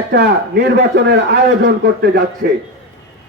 একটা নির্বাচনের আয়োজন করতে যাচ্ছে।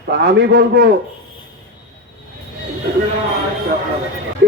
তো আমি বলবো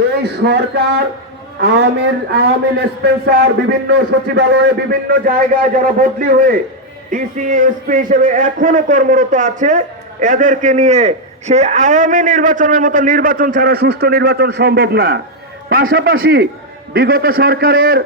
এই সরকার আওয়ামী স্পেন্সার বিভিন্ন সচিবালয়ে বিভিন্ন জায়গায় যারা বদলি হয়ে ডিসি এসপি হিসেবে এখনো কর্মরত আছে, এদেরকে নিয়ে সেই আওয়ামী নির্বাচনের মতো নির্বাচন ছাড়া সুষ্ঠু নির্বাচন সম্ভব না। পাশাপাশি বিগত সরকারের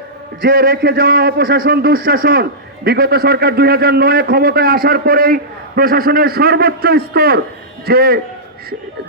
যে রেখে যাওয়া অপশাসন দুঃশাসন, বিগত সরকার 2009 ক্ষমতায় আসার পরেই প্রশাসনের সর্বোচ্চ স্তর যে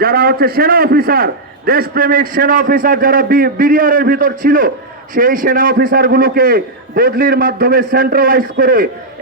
যারা সেনা অফিসার, দেশপ্রেমিক সেনা অফিসার যারা বিডিআরের ভিতর ছিল, সেই সেনা অফিসারগুলোকে বদলির মাধ্যমে সেন্ট্রালাইজ করে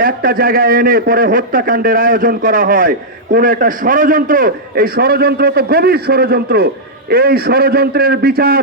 একটা জায়গায় এনে পরে হত্যাকাণ্ডের আয়োজন করা হয়। কোন একটা ষড়যন্ত্র, এই ষড়যন্ত্র তো গভীর ষড়যন্ত্র। এই ষড়যন্ত্রের বিচার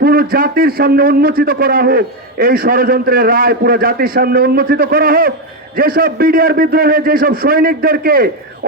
পুরো জাতির সামনে উন্মোচিত করা হোক, এই ষড়যন্ত্রের রায় পুরো জাতির সামনে উন্মোচিত করা হোক। যেসব বিডিআর বিদ্রোহে যেসব সৈনিকদেরকে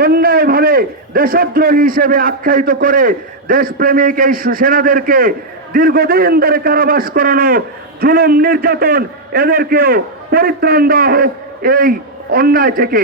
অন্যায়ভাবে দেশদ্রোহী হিসেবে আখ্যায়িত করে দেশপ্রেমিক এই সেনাদেরকে দীর্ঘদিন ধরে কারাবাস করানো, জুলুম নির্যাতন, এদেরকেও পরিত্রাণ দেওয়া হোক এই অন্যায় থেকে।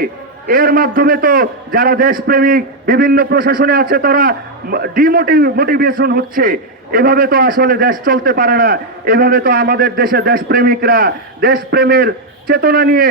এর মাধ্যমে তো যারা দেশপ্রেমিক বিভিন্ন প্রশাসনে আছে তারা ডিমোটিভেশন হচ্ছে। এভাবে তো আসলে দেশ চলতে পারে না। এভাবে তো আমাদের দেশে দেশপ্রেমিকরা দেশপ্রেমের চেতনা নিয়ে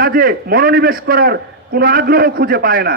কাজে মনোনিবেশ করার কোনো আগ্রহ খুঁজে পায় না।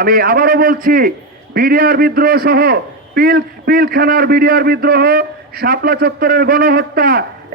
আমি আবারও বলছি, বিডিআর বিদ্রোহ সহ পিলখানার বিডিআর বিদ্রোহ, শাপলা চত্বরের গণহত্যা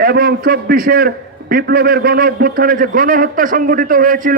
এবং 24-এর বিপ্লবের গণ অভ্যুত্থানে যে গণহত্যা সংগঠিত হয়েছিল,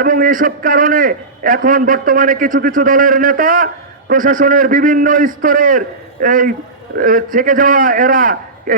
এবং এসব কারণে এখন বর্তমানে কিছু কিছু দলের নেতা প্রশাসনের বিভিন্ন স্তরের এই থেকে যাওয়া এরা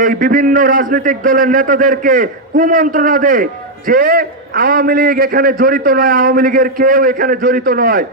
এই বিভিন্ন রাজনৈতিক দলের নেতাদেরকে কুমন্ত্রণা দেয় যে আওয়ামী লীগ এখানে জড়িত নয়, আওয়ামী লীগের কেউ এখানে জড়িত নয়।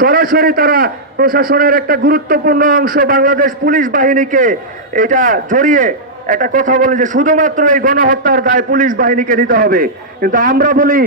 সরাসরি তারা প্রশাসনের একটা গুরুত্বপূর্ণ অংশ বাংলাদেশ পুলিশ বাহিনীকে এটা জড়িয়ে একটা কথা বলে যে শুধুমাত্র এই গণহত্যার দায় পুলিশ বাহিনীকে নিতে হবে। কিন্তু আমরা বলি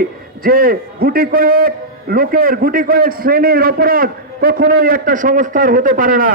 যে গুটি কয়েক লোকের, গুটি কয়েক শ্রেণীর অপরাধ কখনোই একটা সংস্থার হতে পারে না।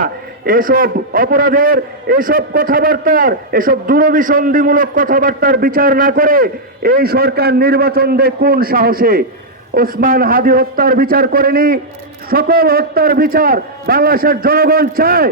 এসব অপরাধের, এসব কথাবার্তার, এসব দূরভিসন্ধিমূলক কথাবার্তার বিচার না করে এই সরকার নির্বাচন দেয় কোন সাহসে? ওসমান হাদি হত্যার বিচার করেনি, সকল হত্যার বিচার বাংলাদেশের জনগণ চায়।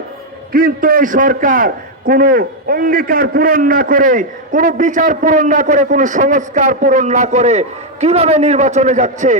কিন্তু এই সরকার কোনো অঙ্গীকার পূরণ না করে, কোনো বিচার পূরণ না করে, কোনো সংস্কার পূরণ না করে কিভাবে নির্বাচনে যাচ্ছে?